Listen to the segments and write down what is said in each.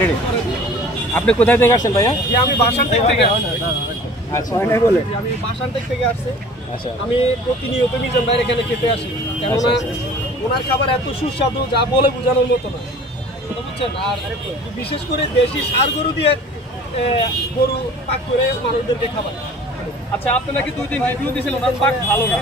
Ready. আপনি কোথায় থেকে আসছেন ভাইয়া? আমি বাসানটেক থেকে আসছি। আচ্ছা বলে আমি বাসানটেক থেকে আসছি। আচ্ছা আমি প্রতিনিয়ত মিজান ভাইয়ের এখানে খেতে আসি, কেননা ওনার খাবার এত সুস্বাদু যা বলে বোঝানোর মতো না, কথা বুঝছেন। আর বিশেষ করে দেশি ষাঁড় গরু দিয়ে গরু পাক করে মানুষদেরকে খাবার। আচ্ছা, আপনি নাকি 2 দিন রিভিউ দিয়েছেন ওনার পাক ভালো না,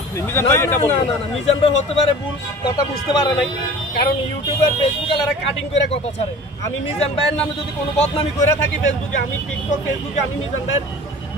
আপনি মিজান ভাই এটা বলেন? না, মিজান ভাই হতে পারে ভুল কথা বুঝতে পারে নাই, কারণ ইউটিউব আর ফেসবুক এরা কাটিং করে কথা ছাড়ে। আমি মিজান ভাইয়ের নামে যদি কোনো বদনামি করে থাকি ফেসবুকে, আমি টিকটক ফেসবুকে আমি মিজান ভাইয়ের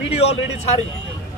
ভিডিও অলরেডি ছাড়ি।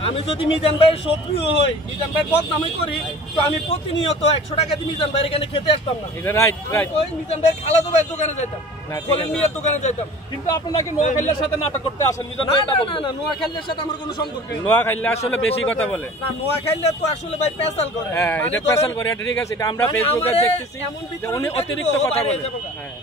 আমি যদি মিজান ভাইয়ের শত্রু হই, মিজান ভাইয়ের বদনামি করি, তো আমি প্রতিনিয়ত 100 টাকা দিয়ে মিজান ভাইয়ের এখানে খেতে আসতাম না। এটা রাইট রাইট। ওই মিজান ভাইয়ের খালাতো ভাইয়ের দোকানে যেতাম, খলিল মিয়ার দোকানে যেতাম। কিন্তু আপনি নাকি নোয়াখালীর সাথে নাটক করতে আসেন, মিজান ভাই এটা বলেন? না, নোয়াখালীর সাথে আমার কোনো সম্পর্ক নেই। নোয়াখালী আসলে বেশি কথা বলে না, নোয়াখালী তো আসলে ভাই পেশাল করে। হ্যাঁ, এটা পেশাল করে, এটা ঠিক আছে, এটা আমরা ফেসবুকে দেখতেছি যে উনি অতিরিক্ত কথা বলে। হ্যাঁ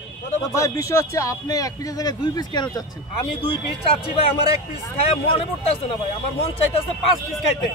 ভাই, বিষয় হচ্ছে আপনি এক পিসের জায়গায় 2 পিস কেন চাচ্ছেন? আমি 2 পিস চাচ্ছি ভাই, আমার 1 পিস খায় মনে পড়তেছে না ভাই, আমার মন চাইতেছে 5 পিস খাইতে।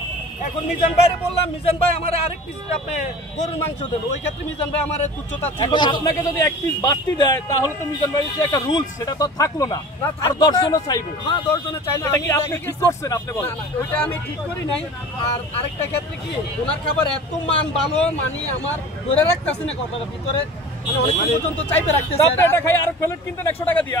এখন মিজান ভাইরে বললাম, মিজান ভাই আমার আরেক পিস আপনি গরুর মাংস দেন, ওই ক্ষেত্রে মিজান ভাই আমার তুচ্ছতা ছিল। এখন আপনাকে যদি 1 পিস বাড়তি দেয় তাহলে তো মিজান ভাই যে একটা রুলস সেটা তো থাকলো না, আর 10 জনও চাইবে। হ্যাঁ, 10 জনে চাইলে এটা কি আপনি ঠিক করছেন? আপনি বলেন। না, ওইটা আমি ঠিক করি নাই। আর আরেকটা ক্ষেত্রে কি, ওনার খাবার এত মান ভালো, মানে আমার ধরে রাখতেছি না কথাটা ভিতরে, মানে অনেক পর্যন্ত চাইতে রাখতেছি। আপনি এটা খাই আর প্লেট কিনতেন 100 টাকা দিয়া।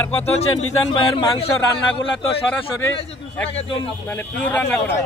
আর কথা হচ্ছে মিজান ভাইয়ের মাংস রান্নাগুলা তো সরাসরি একদম মানে পিওর রান্না করা,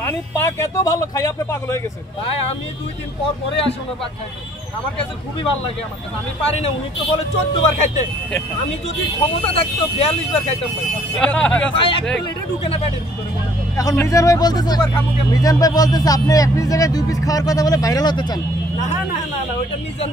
মানে পাক এত ভালো খাই আপনি পাগল হয়ে গেছেন ভাই। আমি 2 দিন পরে আসি ওনার পাক খাইতে, আমার কাছে খুবই ভালো লাগে। আমার কাছে আমি পারি না, উনি তো বলে 14 বার খাইতে, আমি যদি ক্ষমতা থাকতো 42 বার খাইতাম ভাই। ভাই এক প্লেটে ঢুকে না পেটের ভিতরে। এখন মিজান ভাই বলতেছে আপনি 1 পিস জায়গায় 2 পিস খাওয়ার কথা বলে ভাইরাল হতে চান। না, ওইটা মিজান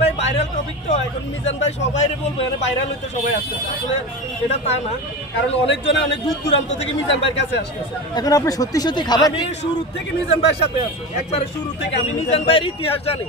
ভাই ভাইরাল টপিক তো। এখন মিজান ভাই সবাইরে বলবো এখানে ভাইরাল হইতে সবাই আসতেছে, আসলে এটা তা না, কারণ অনেকজনে অনেক দূর দূরান্ত থেকে মিজান ভাইয়ের কাছে আসতেছে। এখন আপনি সত্যি সত্যি খাবার, আমি শুরু থেকে মিজান ভাইয়ের সাথে আছি, একবারে শুরু থেকে আমি মিজান ভাইয়ের ইতিহাস জানি।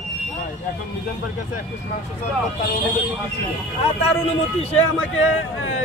এখন মিজান ভাইয়ের কাছে 1 পিস মাংস চাওয়ার পর তার অনুমতি সে আমাকে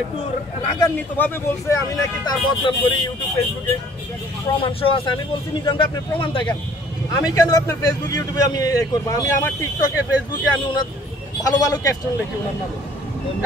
একটু রাগান্বিত ভাবে বলছে আমি নাকি তার বদনাম করি ইউটিউব ফেসবুকে, প্রমাণ সহ আছে। আমি বলছি মিজান ভাই আপনি প্রমাণ দেখেন, আমি কেন আপনার ফেসবুক ইউটিউবে আমি করবো? আমি আমার টিকটকে ফেসবুকে আমি ওনার ভালো ভালো ক্যাপশন লিখি ওনার নামে,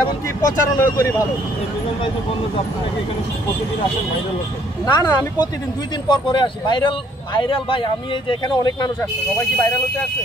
এমনকি প্রচারণাও করি ভালো। মিজান ভাই তো বললো যে আপনি নাকি এখানে প্রতিদিন আসেন ভাইরাল হতে। না, আমি প্রতিদিন 2 দিন পরে আসি। ভাইরাল ভাই, আমি এই যে এখানে অনেক মানুষ আসছে, সবাই কি ভাইরাল হতে আসছে?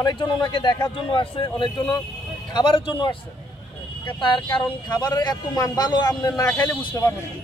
অনেকজন ওনাকে দেখার জন্য আসছে, অনেকজন খাবারের জন্য আসছে। তার কারণ খাবারের এত মান ভালো, আপনি না খাইলে বুঝতে পারবেন না।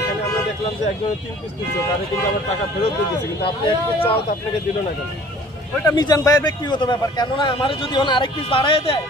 এখানে আমরা দেখলাম যে একজনের 3 পিস দিচ্ছে, তারে কিন্তু আবার টাকা ফেরত দিয়ে দিচ্ছে, কিন্তু আপনি 1 পিস চাও তো আপনাকে দিল না কেন? ওইটা মিজান ভাইয়ের ব্যক্তিগত ব্যাপার, কেননা আমার যদি আরেক পিস বাড়াই দেয়,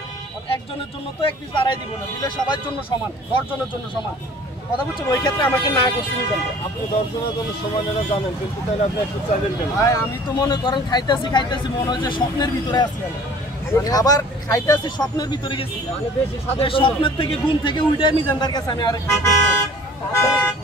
একজনের জন্য তো 1 পিস বাড়াই দিব না, দিলে সবার জন্য সমান, 10 জনের জন্য সমান, কথা বুঝছেন? ওই ক্ষেত্রে আমাকে না করছি মিজান ভাই। আপনি 10 জনের জন্য সমান এটা জানেন, কিন্তু তাহলে আপনি 1 পিস চাইলেন কেন? ভাই আমি তো মনে করেন খাইতেছি মনে হচ্ছে স্বপ্নের ভিতরে আছি আমি। খাবার খাইতেছি স্বপ্নের ভিতরে গেছি, স্বপ্নের থেকে ঘুম থেকে উঠে মিজান ভাইয়ের কাছে আমি আরেক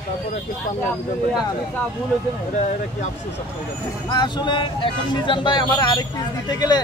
তারপরে 1 পিস পান না মিজান ভাই, এটা কি আফসোস আপনার কাছে? না, আসলে এখন মিজান ভাই আমার আরেক পিস দিতে গেলে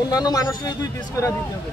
অন্যান্য মানুষকে 2 পিস করে দিতে হবে।